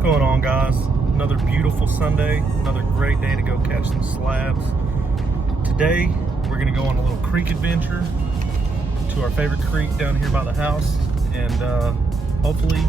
What's going on, guys? Another beautiful Sunday, another great day to go catch some slabs. Today we're gonna go on a little creek adventure to our favorite creek down here by the house, and hopefully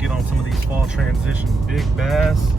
get on some of these fall transition big bass.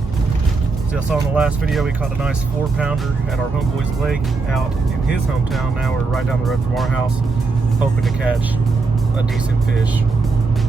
As I saw in the last video, we caught a nice 4-pounder at our homeboy's lake out in his hometown. Now we're right down the road from our house, hoping to catch a decent fish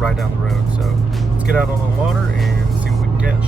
right down the road. So let's get out on the water and see what we can catch.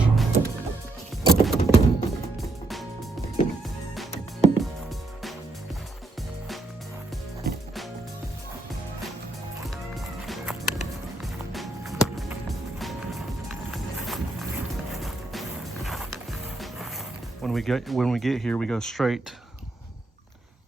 When we get here, we go straight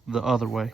the other way.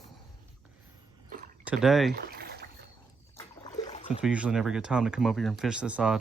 Today, since we usually never get time to come over here and fish this side,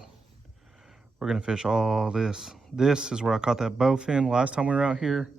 we're gonna fish all this. This is where I caught that bowfin last time we were out here.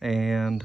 And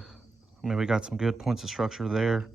I mean, we got some good points of structure there,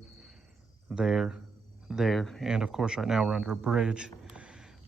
there. And of course, right now we're under a bridge,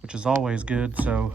which is always good. So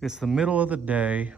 it's the middle of the day.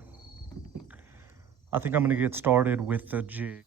I think I'm gonna get started with the jig.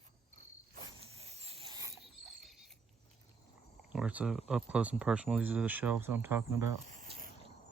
Where it's up close and personal. These are the shelves I'm talking about.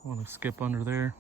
I want to skip under there.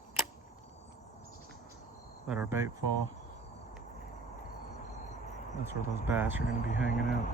Let our bait fall. That's where those bass are gonna be hanging out.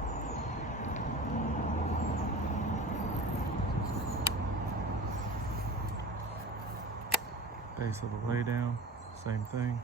Base of the laydown, same thing.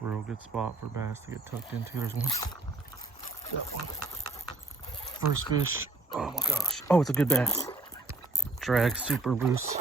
Real good spot for bass to get tucked into. There's one. That one. First fish. Oh my gosh. Oh, it's a good bass. Drag super loose.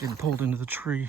Getting pulled into the tree.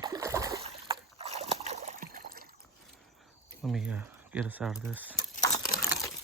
Let me get us out of this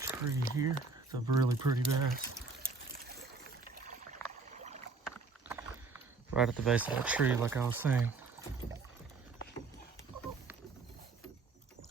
tree here. It's a really pretty bass. Right at the base of that tree, like I was saying.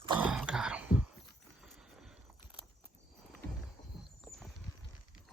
Oh, got him.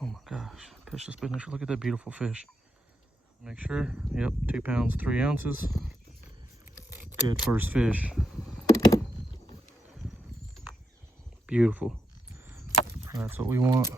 Oh my gosh. Push the spinner. Look at that beautiful fish. Make sure. Yep, 2 pounds, 3 ounces. Good first fish. Beautiful. That's what we want.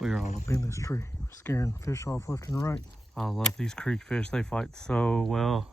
We are all up in this tree, scaring fish off left and right. I love these creek fish. They fight so well.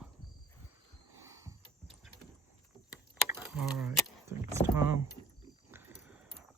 All right, I think it's time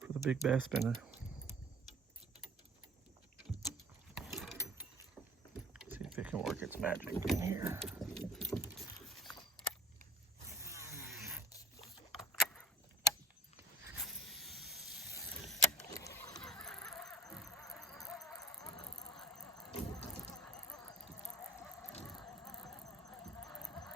for the big bass spinner. See if it can work its magic in here.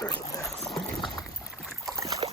There's a bass.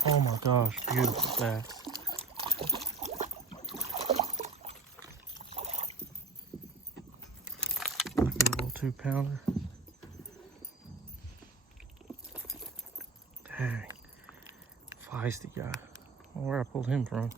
Oh my gosh, beautiful bass. Look at a little 2-pounder. Dang. Feisty guy. I don't know where I pulled him from.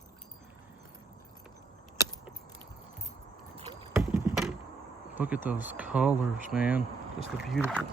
Look at those colors, man. Just a beautiful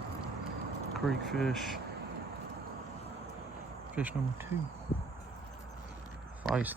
creek fish. Fish number 2. Feisty.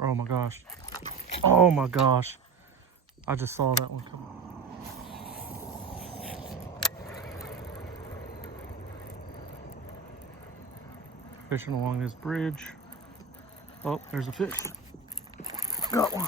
Oh my gosh. Oh my gosh. I just saw that one come. Fishing along this bridge. Oh, there's a fish. Got one.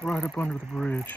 Right up under the bridge.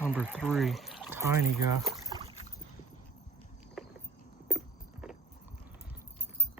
Number 3. Tiny guy.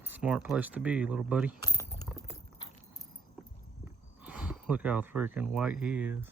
Smart place to be, little buddy. Look how freaking white he is.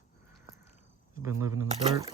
He's been living in the dirt.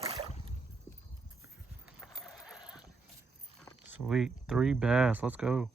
Sweet. 3 bass. Let's go.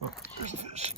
Oh, there's a fish.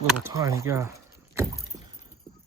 Little tiny guy. That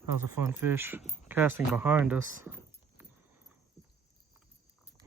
was a fun fish. Casting behind us.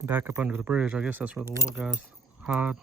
Back up under the bridge. I guess that's where the little guys hide.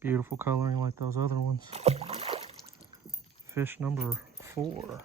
Beautiful coloring like those other ones. Fish number 4.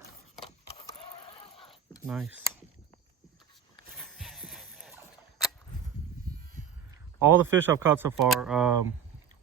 Nice. All the fish I've caught so far,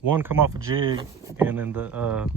one come off a jig, and then the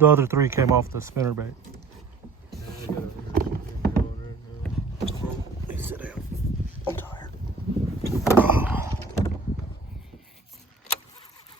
other 3 came off the spinnerbait. Let me sit down. I'm tired.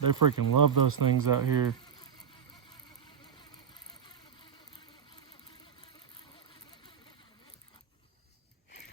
They freaking love those things out here.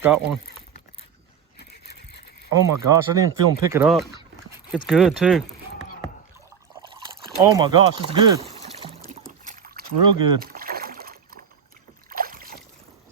Got one. Oh my gosh, I didn't even feel him pick it up. It's good too. Oh my gosh, it's good. It's real good.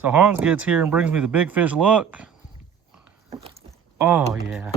So Hans gets here and brings me the big fish luck. Oh yeah.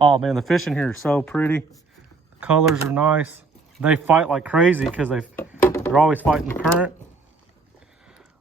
Oh man, the fish in here are so pretty. The colors are nice. They fight like crazy because they're always fighting the current.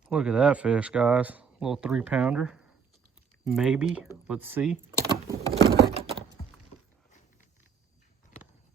Look at that fish, guys. Little 3-pounder. Maybe. Let's see.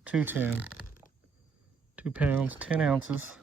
210. 2 pounds, 10 ounces.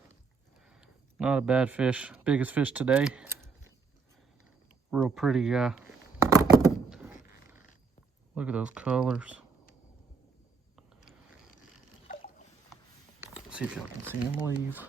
Not a bad fish. Biggest fish today. Real pretty guy. Look at those colors. See if y'all can see him leave.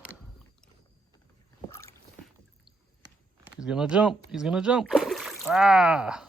He's gonna jump. He's gonna jump. Ah!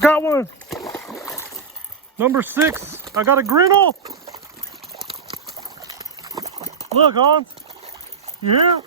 Got one. Number 6. I got a grinnell. Look, Hans. You hear?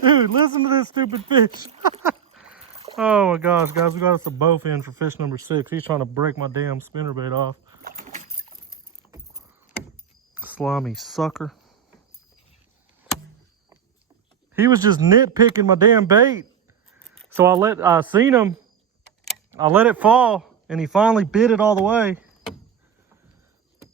Dude, listen to this stupid fish. Oh my gosh, guys. We got us a bowfin for fish number 6. He's trying to break my damn spinnerbait off. Slimy sucker. He was just nitpicking my damn bait. So I seen him. I let it fall, and he finally bit it all the way.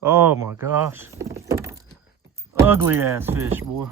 Oh my gosh. Ugly ass fish, boy.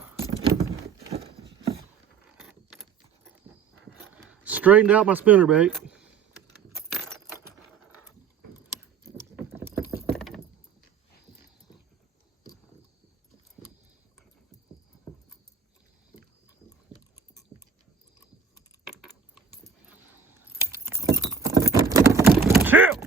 Straightened out my spinnerbait.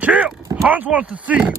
Chill! Hans wants to see you.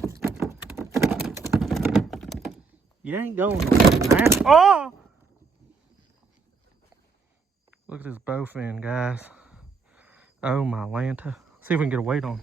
You ain't going nowhere. Oh! Look at this bowfin, guys. Oh my Lanta. See if we can get a weight on.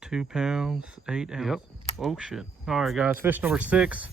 Two pounds, 8 ounces. Yep. Oh shit. All right, guys. Fish number 6.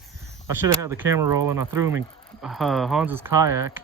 I should have had the camera rolling. I threw him in Hans's kayak.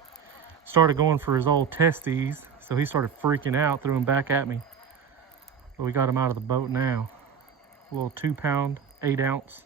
Started going for his old testes, so he started freaking out. Threw him back at me. But we got him out of the boat now. A little 2 pound, 8 ounce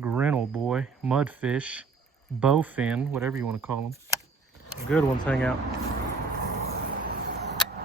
grinnell boy, mudfish, bowfin, whatever you want to call them. Good ones hang out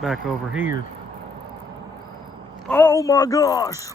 back over here. Oh my gosh,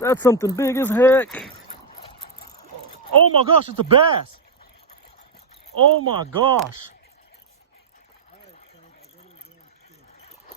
that's something big as heck. Oh my gosh, it's a bass. Oh my gosh.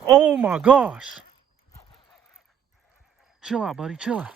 Oh my gosh. Chill out, buddy, chill out.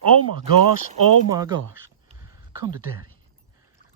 Oh my gosh, oh my gosh. Come to daddy,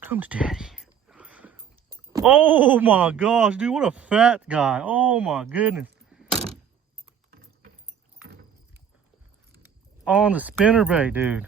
come to daddy. Oh my gosh, dude, what a fat guy. Oh my goodness. On the spinnerbait, dude.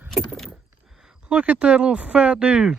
Look at that little fat dude.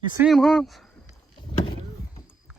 You see him, Hans?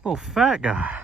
Little fat guy.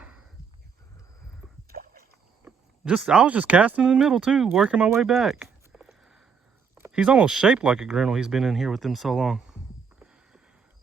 I was just casting in the middle too, working my way back. He's almost shaped like a grinnell. He's been in here with them so long.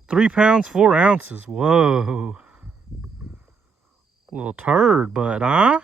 3 pounds, 4 ounces. Whoa. Little turd, but huh?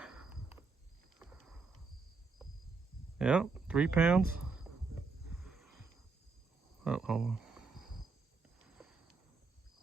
Yep, 3 pounds. Oh, hold on.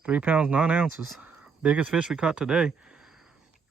3 pounds, 9 ounces. Biggest fish we caught today.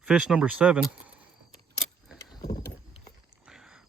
Fish number 7.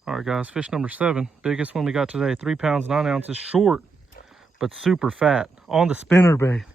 All right, guys, fish number 7. Biggest one we got today. 3 pounds, 9 ounces. Short, but super fat. On the spinnerbait.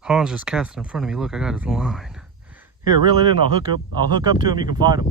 Hans just casting in front of me. Look, I got his line. Here, reel it in. I'll hook up to him. You can fight him.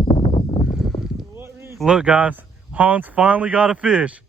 Look, guys. Hans finally got a fish.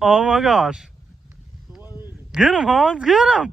Oh my gosh. Get him, Hans, get him.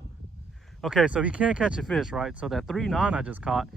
Okay, so he can't catch a fish, right? So that 3.9 I just caught,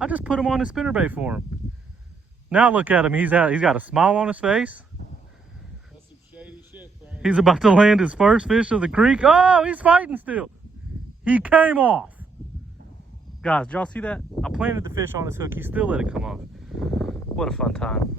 I just put him on his spinnerbait for him. Now look at him. He's got a smile on his face. That's some shady shit, Frank. He's about to land his first fish of the creek. Oh, he's fighting still. He came off. Guys, did y'all see that? I planted the fish on his hook. He still let it come off. What a fun time.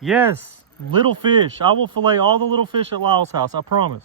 Yes, little fish. I will fillet all the little fish at Lyle's house, I promise.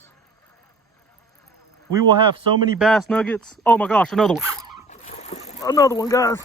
We will have so many bass nuggets. Oh my gosh, another one. Another one, guys.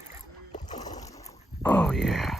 Oh yeah.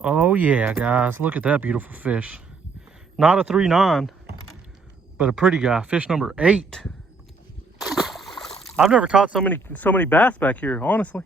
Oh yeah, guys. Look at that beautiful fish. Not a 3.9, but a pretty guy. Fish number 8. I've never caught so many bass back here, honestly.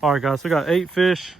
All right, guys, so we got 8 fish.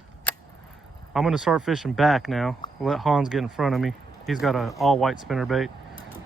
I'm gonna start fishing back now. Let Hans get in front of me. He's got an all white spinnerbait.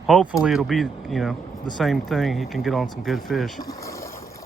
Hopefully it'll be, you know, the same thing. He can get on some good fish.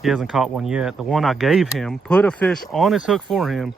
He hasn't caught one yet. The one I gave him put a fish on his hook for him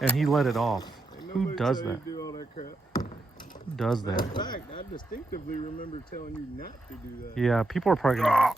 and he let it off. Who does that? Do all that crap. Who does that? In fact, I distinctively remember telling you not to do that. Yeah, people are probably gonna...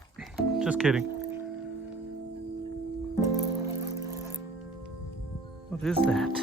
Just kidding. What is that?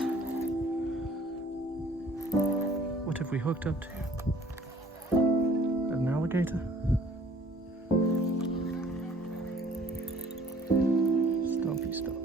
What have we hooked up to? An alligator? Stumpy stump.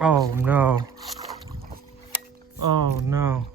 Oh no. Oh no.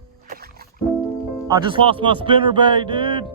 I just lost my spinnerbait, dude.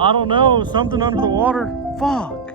I don't know, something under the water. Fuck.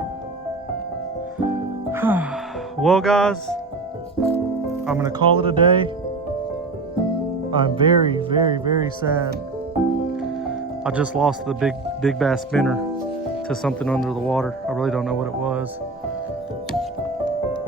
Well, guys, I'm gonna call it a day. I'm very, very, very sad. I just lost the big bass spinner to something under the water. I really don't know what it was.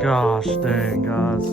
Gosh dang, guys.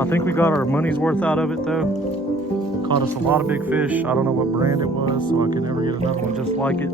I think we got our money's worth out of it though. Caught us a lot of big fish. I don't know what brand it was, so I can never get another one just like it.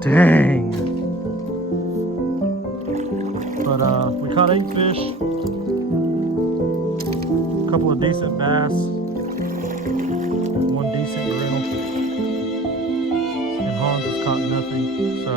Dang. But we caught 8 fish. A couple of decent bass. One decent grinnell. And Hans has caught nothing. So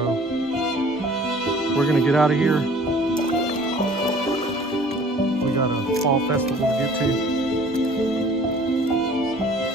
we're gonna get out of here. We got a fall festival to get to.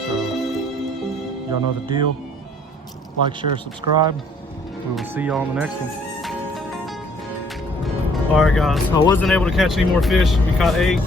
So y'all know the deal. Like, share, subscribe. We will see y'all on the next one. All right, guys. I wasn't able to catch any more fish. We caught 8.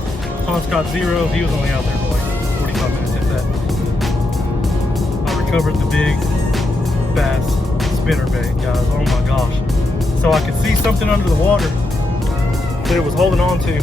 Hans caught 0. He was only out there for like 45 minutes at that. I recovered the big bass spinnerbait, guys. Oh my gosh. So I could see something under the water that it was holding on to.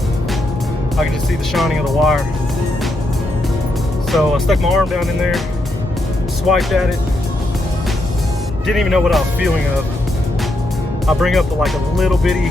I could just see the shining of the wire. So I stuck my arm down in there, swiped at it. Didn't even know what I was feeling of. I bring up like a little bitty,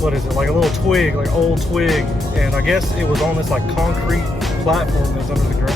what is it? Like a little twig, like old twig. And I guess it was on this like concrete platform that's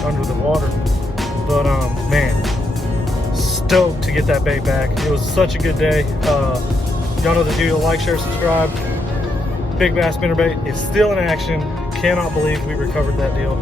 under the water. But man, stoked to get that bait back. It was such a good day. Y'all know the deal. Like, share, subscribe. Big bass spinnerbait is still in action. Cannot believe we recovered that deal.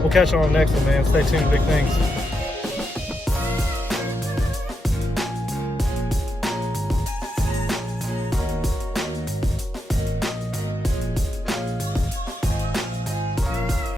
We'll catch you on the next one, man. Stay tuned. Big things.